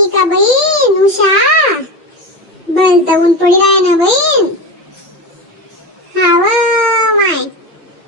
उठली का बहीण उषा? भलत ऊन पडी राय ना बहीण. हाव माय,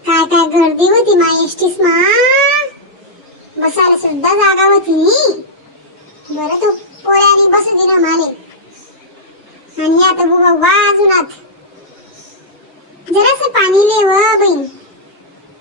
काय काय गर्दी होती माय एसटीस मा. बसायला सुद्धा जागा होती नी. बरं तू पोळ्यानी बसू दे ना माले. आणि आता बुवा वाजूनात. जरासं पाणी ले व बहीण.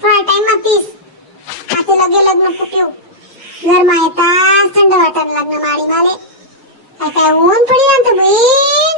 थोडा टाइम पीस. आता लगे लग्न कुठे गरमा येतात थंड वाटायला लागणं माडी माले. काय काय ऊन पडी राहतं बहीण.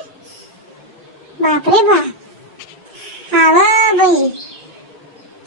बापरे बा. हाव बाई,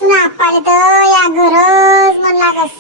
तुला आप्पाले तर या गरज मन लागस.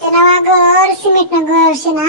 ते नवा घर सिमेंट न घर शे ना.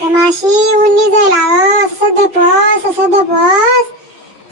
ते माशी उन्नी जायला असं धपस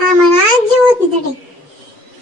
आम्हाला जीव होती तटे.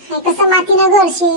काय कसं मातीनं घर शे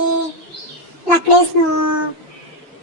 लाकडेस न.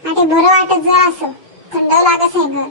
आता बरं वाटत जरा असं थंड लागस आहे घर.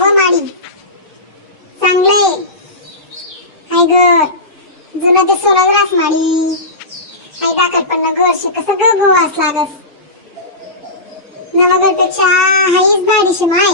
व माडी चांगले हाय घर. जुनं ते सोनग्रास माडी हाय दाखलपण घर शे कसं ग वास लागस. नवा घरपेक्षा हाईच भारी शे माय.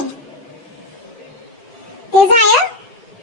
ते जाय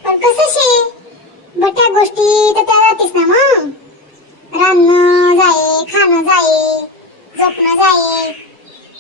पण कसं शे बट्या गोष्टी तर त्या राहतीस ना मग. रान्नं जाये, खाणं जाये, झोपणं जाये.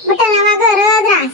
बट नवा घर ग्रास.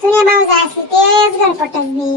सुन्या भाऊ जाय असली तेच घर पटत नी.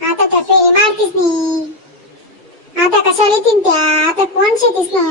आता त्या फेरी मारतीस नी. आता कशाला येतील त्या. आता कोण शेतीस ना.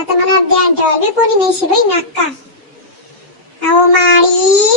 आता मला ध्यान ठेवायला बी कोणी नाही शे बाई नाक्का. अहो माळी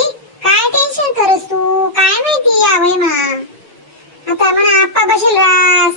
काय टेन्शन करस तू. काय माहिती आवय मा. आता म्हणा आप्पा बसेल रास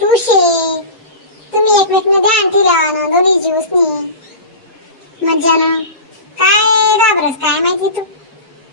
तू शे. तुम्ही एकमेकने ध्यान ठेवला ना दोन्ही जीवसनी मज्जानं. काय घाबरस काय माहिती तू.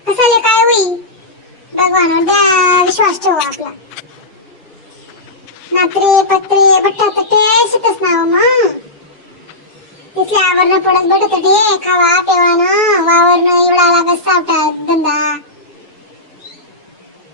कसाले काय होई भगवानवर द्या विश्वास ठेवू आपला. नात्रे पत्रे बट्टा तटे शिकस ना मग. तिथल्या आवरण पडत बटत ते खावा पेवानं वावरनं एवढा लागत सावटा धंदा.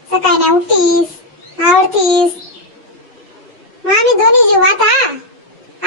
सकाळी उठतीस आवडतीस. मग आम्ही दोन्ही जीव आता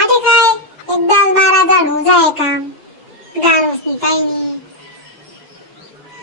काय एकदा मारा झाडू जाय काम गाणूस नाही काही नाही.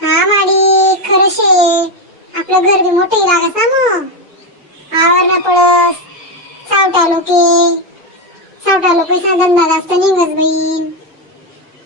हा माडी खरं शे आपलं घर बी मोठं लागत ना मग. आवरण पडस सावटा लोके धंदा जास्त निघत बहीण.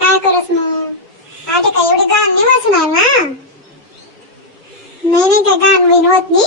काय करस मग. आता काय एवढे गाण नाही वाचणार ना. नाही काय गाण बहीण होत नाही.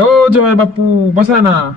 हो जवाय बापू बसा ना.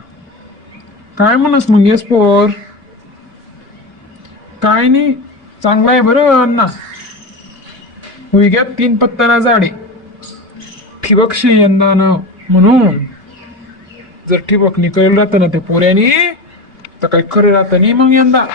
काय म्हणस मग येस पोर. काय नाही चांगला आहे बरं अण्णा. होई घ्या 3 पत्ताना झाडे ठिबक शे यंदा न म्हणून. जर ठिबक निकळेल राहतं ना ते पोऱ्यानी तर काही खरं राहतं नाही मग यंदा.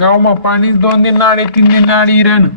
गावमा पाणी 2 दिन नाडे 3 दिन नाडी इरण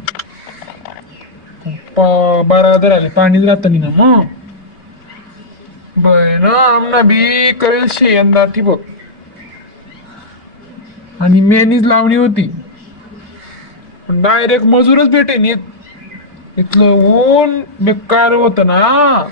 12 दराले पाणीच राहतं नाही ना मग. बर ना आमना बी करेल शे यंदा ठिबक. आणि मेनीच लावणी होती पण डायरेक्ट मजूरच भेटेन. इथलं ऊन बेकार होत ना.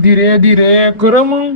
धीरे धीरे कर मग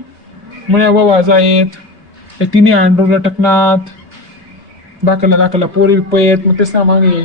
म्हणे बाबा जायत तिने अँड्रोला टकनात दाखला पोरी पयत मग ते सामागे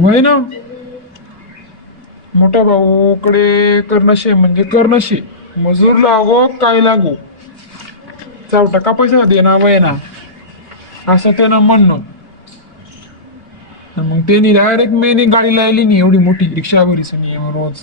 होय ना. मोठा भाऊकडे करणशे म्हणजे करणशे. मजूर लागो काय लागो चावटा का पैसा देना वय ना असं त्यानं म्हणणं. मग त्यांनी डायरेक्ट मेनी गाडी लायली नाही एवढी मोठी रिक्षावरीच नाही रोज.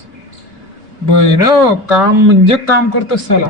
भय ना काम म्हणजे काम करतस साला.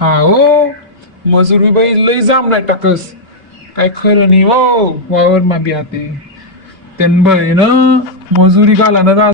हा हो मजूर बी बाई लई जांभळा टाकस. काय खरं नाही हो वावर मा बी आते. त्यान भय ना मजुरी घाला ना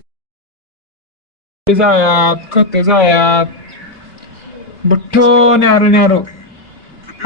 जायात खत जायात बठ्ठ न्यारो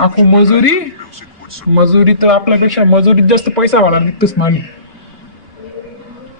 आखो मजुरी तर आपल्यापेक्षा मजुरीत जास्त पैसा वाला निघतोच मानी.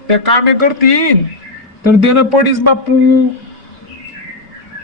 त्या कामे करतील तर देणं पडीस बापू.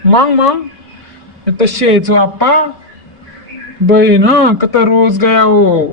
मग तसे यायचो आप्पा बाई ना कता रोज गया हो.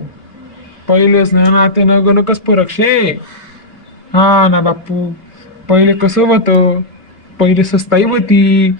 पहिलेच ना नात्यानं गण कस फरक शे. हा ना बापू पहिले कसं होतं. पहिले सस्ताई होती.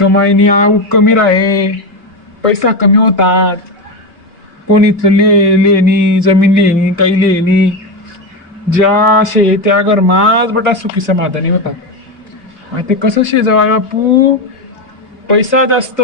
कमाईनी आवक कमी राहे. पैसा कमी होतात. कोणी लेणी जमीन लेणी काही लेणी ज्या शे त्या घरमाच बटा सुखी समाधानी होतात. आणि ते कसं शे जवळ बापू, पैसा जास्त,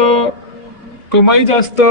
कमाई जास्त,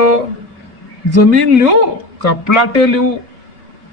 जमीन लिहू का प्लाटे लिहू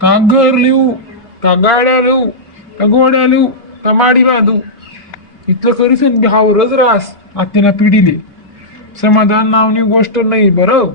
का घर लिहू का गाड्या लिहू का घोड्या लिहू का माडी बांधू, इथं करीसन भावरच रास आत्याना पिढीले. समाधान नावनी गोष्ट नाही बरं.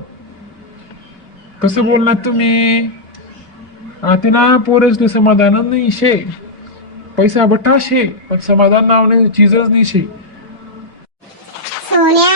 कसं बोलणार तुम्ही? आत्याना पोरसले समाधान नाही शे. पैसा बटा शे पण समाधान नावने चीजच नाही शे. सोन्या,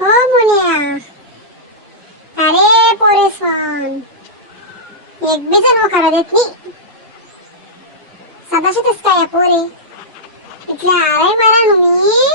हो मुन्या, अरे पोरे सोन, एक बी जर वखारा देत नाही. सदाशितच काय पोरे, इथले आराय मला मी,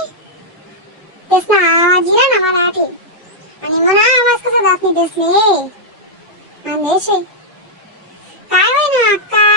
तेच ना आवाज इरा ना मला आठी, आणि म्हणा आवाज कसा जात नाही तेसले, अंदेशे. काय होय ना अक्का,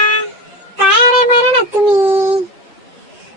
काय आराय मारा ना तुम्ही,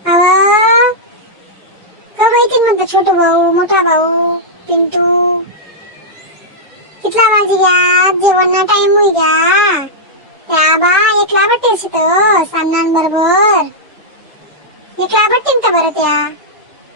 अव कब येतील म्हणतो छोटू भाऊ, मोठा भाऊ, पिंटू. कितला वाजी गया, जेवणना टाइम होई गया. त्या बा एकला बट्टे शितो सामनान बरोबर. एकला बट्टीन का बरं त्या?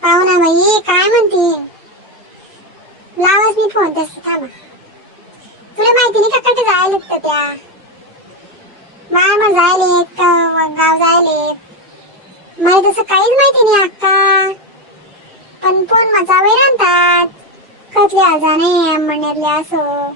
पाहुणा बाई काय म्हणते? लावच मी फोन तसं थांबा. तुला माहिती नाही का कटे जायला लागतं त्या? बाहेर जायलेत का गाव जायलेत? मला तसं काहीच माहिती नाही अक्का. पण फोन माझा वेळ आणतात. कसले आजा नाही म्हणण्यातले असं.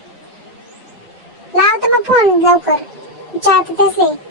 लावतो मग फोन लवकर. विचारते तसे.